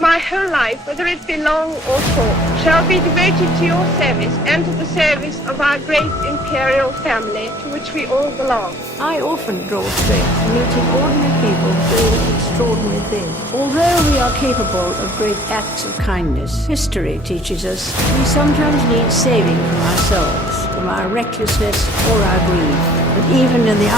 My whole life, whether it be long or short, shall be devoted to your service and to the service of our great imperial family to which we all belong. I often draw strength meeting ordinary people doing extraordinary things. Although we are capable of great acts of kindness, history teaches us we sometimes need saving from ourselves, from our recklessness or our greed. But even in the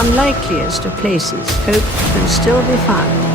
unlikeliest of places, hope can still be found.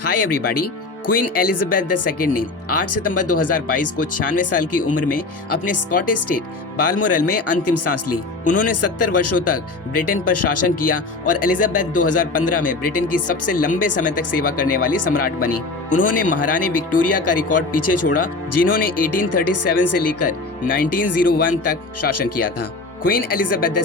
Hi everybody. Queen Elizabeth II ने 8 सितंबर 2022 को 96 साल की उम्र में अपने Scottish state Balmoral में अंतिम सांस ली। उन्होंने 70 वर्षों तक ब्रिटेन पर शासन किया और एलिजाबेथ 2015 में ब्रिटेन की सबसे लंबे समय तक सेवा करने वाली सम्राट बनी। उन्होंने महारानी विक्टोरिया का रिकॉर्ड पीछे छोड़ा, जिन्होंने 1837 से लेकर 1901 तक शासन किया था। क्वीन एलिजाबेथ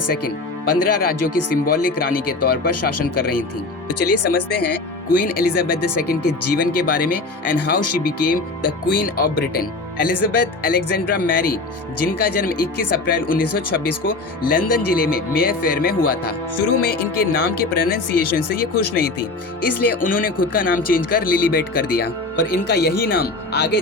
II 15 राज्यों की सिंबॉलिक रानी के तौर पर शासन कर रही थी। तो चलिए समझते हैं क्वीन एलिजाबेथ II के जीवन के बारे में and how she became the queen of Britain. Elizabeth Alexandra Mary, जिनका जन्म 21 अप्रैल 1926 को लंदन जिले में मेयरफेयर में हुआ था। शुरू में इनके नाम के प्रोनाउंसिएशन से ये खुश नहीं थी, इसलिए उन्होंने खुद का नाम चेंज कर लिलीबेट कर दिया और इनका यही नाम आगे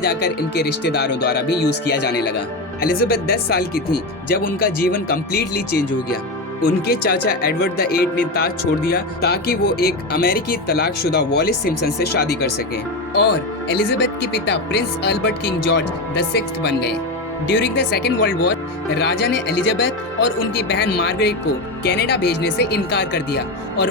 जाकर इनके रिश्तेदारों द्वारा भी यूज किया जाने लगा। एलिजाबेथ 10 साल की थी जब उनका जीवन कम्प्लीटली चेंज हो गया। उनके चाचा एडवर्ड VIII ने ताज छोड़ दिया ताकि वो एक अमेरिकी तलाकशुदा वॉलिस सिम्पसन से शादी कर सके और एलिजाबेथ के पिता prince Albert king George VI बन गए। During the second world war राजा ने एलिजाबेथ और उनकी बहन मार्गरेट को कनाडा भेजने से इनकार कर दिया और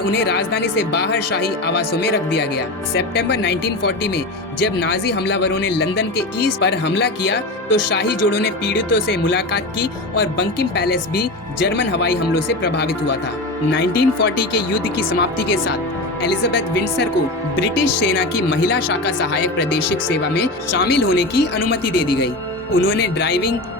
उन्हें राजधानी से बाहर शाही आवासों में रख दिया गया। सितंबर 1940 में जब नाजी हमलावरों ने लंदन के ईस्ट पर हमला किया तो शाही जोड़ों ने पीड़ितों से मुलाकात की और बंकिम पैलेस भी जर्मन हवाई हमलों से प्रभावित हुआ था। 1940 के युद्ध की समाप्ति के साथ एलिजाबेथ विंडसर को ब्रिटिश सेना की महिला शाखा सहायक प्रादेशिक सेवा में शामिल होने की अनुमति दे दी गई। उन्होंने ड्राइविंग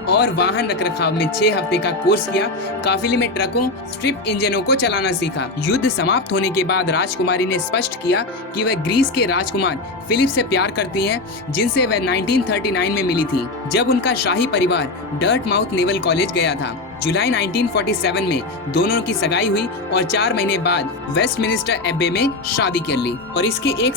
और वाहन रखरखाव में 6 हफ्ते का कोर्स किया। काफिले में ट्रकों, स्ट्रिप इंजनों को चलाना सीखा। युद्ध समाप्त होने के बाद राजकुमारी ने स्पष्ट किया कि वह ग्रीस के राजकुमार फिलिप से प्यार करती हैं, जिनसे वह 1939 में मिली थी जब उनका शाही परिवार डर्टमाउथ नेवल कॉलेज गया था। जुलाई 1947 में दोनों की सगाई हुई और 4 महीने बाद वेस्टमिनिस्टर एब्बे में शादी कर ली और इसके 1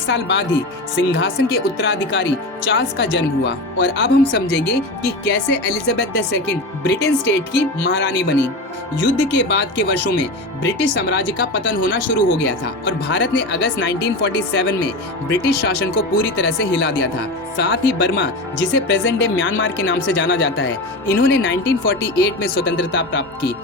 साल बाद ही सिंहासन के उत्तराधिकारी चार्ल्स का जन्म हुआ। और अब हम समझेंगे कि कैसे एलिजाबेथ II ब्रिटेन स्टेट की महारानी बनी। युद्ध के बाद के वर्षों में ब्रिटिश साम्राज्य का पतन होना शुरू हो गया था और भारत ने अगस्त 1947 में ब्रिटिश शासन को पूरी तरह से हिला दिया था। साथ ही बर्मा, जिसे प्रेजेंट डे म्यांमार के नाम से जाना जाता है, इन्होंने 1948 में स्वतंत्रता प्राप्त की।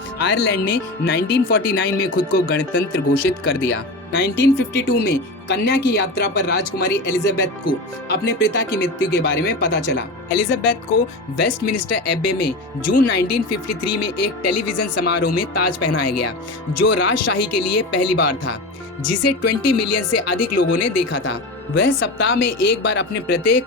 आयरलैंड ने 1949 में खुद को गणतंत्र घोषित कर दिया। 1952 में कन्या की यात्रा पर राजकुमारी एलिजाबेथ को अपने पिता की मृत्यु के बारे में पता चला। एलिजाबेथ को वेस्टमिनिस्टर एब्बे में जून 1953 में एक टेलीविजन समारोह में ताज पहनाया गया, जो राजशाही के लिए पहली बार था, जिसे 20 मिलियन से अधिक लोगों ने देखा था। वह सप्ताह में एक बार अपने प्रत्येक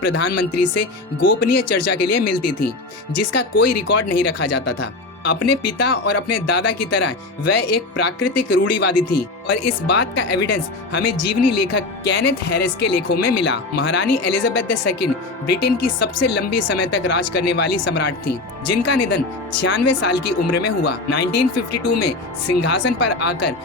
प्रधानमंत्री से गोपनीय चर्चा के लिए मिलती थी, जिसका कोई रिकॉर्ड नहीं रखा जाता था। अपने पिता और अपने दादा की तरह वह एक प्राकृतिक रूढ़िवादी थी और इस बात का एविडेंस हमें जीवनी लेखक केनेथ हैरिस के लेखों में मिला। महारानी एलिजाबेथ II ब्रिटेन की सबसे लंबी समय तक राज करने वाली सम्राट थी, जिनका निधन 96 साल की उम्र में हुआ। 1952 में सिंहासन पर आकर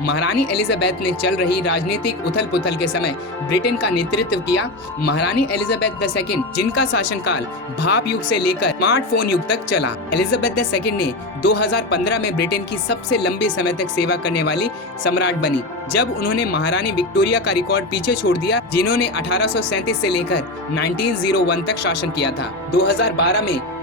महारानी एलिजाबेथ ने चल रही राजनीतिक उथल पुथल के समय ब्रिटेन का नेतृत्व किया। महारानी एलिजाबेथ II, जिनका शासनकाल भाप युग से लेकर स्मार्टफोन युग तक चला। एलिजाबेथ II ने 2015 में ब्रिटेन की सबसे लंबे समय तक सेवा करने वाली सम्राट बनी, जब उन्होंने महारानी विक्टोरिया का रिकॉर्ड पीछे छोड़ दिया, जिन्होंने 1837 से लेकर 1901 तक शासन किया था। 2012 में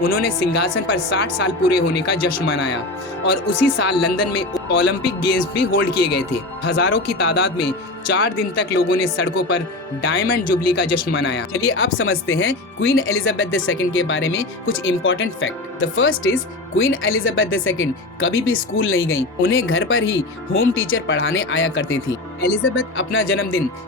उन्होंने सिंहासन पर 60 साल पूरे होने का जश्न मनाया और उसी साल लंदन में ओलंपिक गेम्स भी होल्ड किए गए थे। हजारों की तादाद में 4 दिन तक लोगों ने सड़कों पर डायमंड जुबली का जश्न मनाया। चलिए अब समझते हैं क्वीन एलिजाबेथ II के बारे में कुछ important fact. The first is queen Elizabeth II कभी भी स्कूल नहीं गईं। उन्हें घर पर ही होम टीचर पढ़ाने आया करती थी। एलिजाबेथ अपना जन्मदिन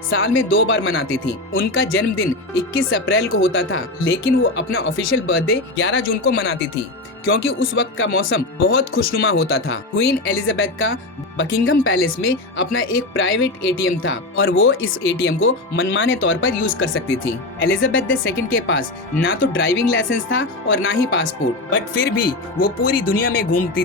साल में 2 बार मनाती थी। उनका जन्मदिन 21 अप्रैल को होता था, लेकिन वो अपना ऑफिशियल बर्थडे 11 जून को मनाती थी, क्योंकि उस वक्त का मौसम बहुत खुशनुमा होता था। क्वीन एलिजाबेथ का बकिंगम पैलेस में अपना एक प्राइवेट एटीएम था और वो इस एटीएम को मनमाने तौर पर यूज कर सकती थी। एलिजाबेथ II के पास ना तो ड्राइविंग लाइसेंस था और ना ही पासपोर्ट, बट फिर भी वो पूरी दुनिया में घूमती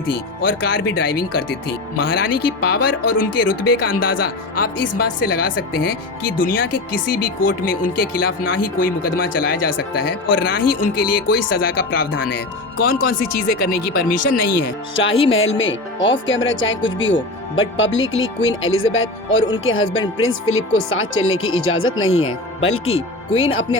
थी और कार भी ड्राइविंग करती थी। महारानी की पावर और उनके रुतबे का अंदाजा आप इस बात से लगा सकते हैं कि दुनिया के किसी भी कोर्ट में उनके खिलाफ ना ही कोई मुकदमा चलाया जा सकता है और ना ही उनके लिए कोई सजा का प्रावधान है। कौन कौन सी चीजें करने की परमिशन नहीं है। शाही महल में ऑफ कैमरा चाहे कुछ भी हो, बट पब्लिकली क्वीन एलिजाबेथ और उनके हस्बैंड प्रिंस फिलिप को साथ चलने की इजाजत नहीं है, बल्कि क्वीन अपने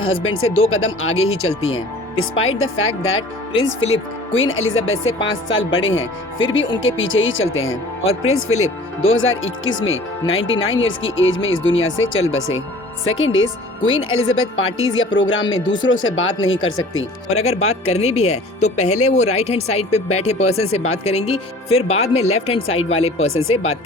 हस्बैंड से 2 कदम आगे ही चलती हैं। Despite the fact that prince Philip queen Elizabeth से 5 साल बड़े हैं, फिर भी उनके पीछे ही चलते हैं और प्रिंस फिलिप 2021 में 99 ईयर्स की एज में इस दुनिया से चल बसे। Second is queen Elizabeth parties या प्रोग्राम में दूसरों से बात नहीं कर सकती, और अगर बात करनी भी है तो पहले वो राइट हैंड साइड पे बैठे पर्सन से बात करेंगी, फिर बाद में लेफ्ट हैंड साइड वाले पर्सन से बात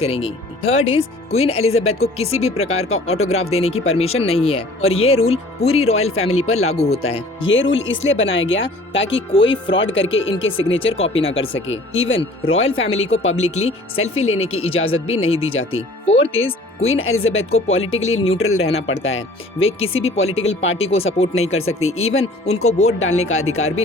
करेंगी। थर्ड इज क्वीन एलिजाबेथ को किसी भी प्रकार का ऑटोग्राफ देने की परमिशन नहीं है और ये रूल पूरी रॉयल फैमिली पर लागू होता है। ये रूल इसलिए बनाया गया ताकि कोई फ्रॉड करके इनके सिग्नेचर कॉपी ना कर सके। इवन रॉयल फैमिली को पब्लिकली सेल्फी लेने की इजाजत भी नहीं दी जाती। फोर्थ इज क्वीन एलिजाबेथ को पॉलिटिकली न्यूट्रल रहना पड़ता है। वे किसी भी पॉलिटिकल पार्टी को सपोर्ट नहीं कर सकती, इवन उनको वोट डालने का अधिकार भी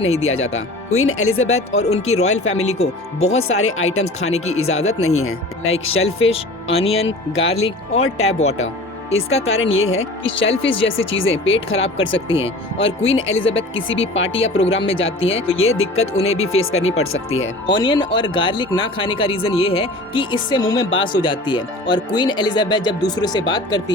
नहीं दिया जाता। क्वीन एलिजाबेथ और उनकी रॉयल फैमिली को बहुत सारे आइटम्स खाने की इजाजत नहीं है, लाइक शेलफिश, अनियन, गार्लिक और टैप वाटर। इसका कारण ये है कि शेलफिश जैसी चीजें पेट खराब कर सकती हैं और क्वीन एलिजाबेथ किसी भी पार्टी या प्रोग्राम में जाती हैं तो ये दिक्कत उन्हें भी फेस करनी पड़ सकती है। ऑनियन और गार्लिक ना खाने का रीजन ये है कि इससे मुंह में बास हो जाती है और क्वीन एलिजाबेथ जब दूसरों से बात करती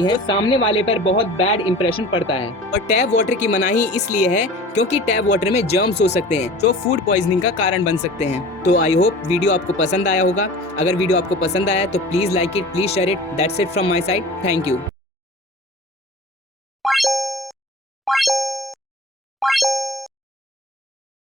है तो सामने वाले पर बहुत बैड इंप्रेशन पड़ता है। और टैप वाटर की मनाही इसलिए है क्योंकि टैप वाटर में जर्म्स हो सकते हैं जो फूड पॉइजनिंग का कारण बन सकते हैं। तो आई होप वीडियो आपको पसंद आया होगा। अगर वीडियो आपको पसंद आया तो please like it, please share it. That's it from my side. Thank you.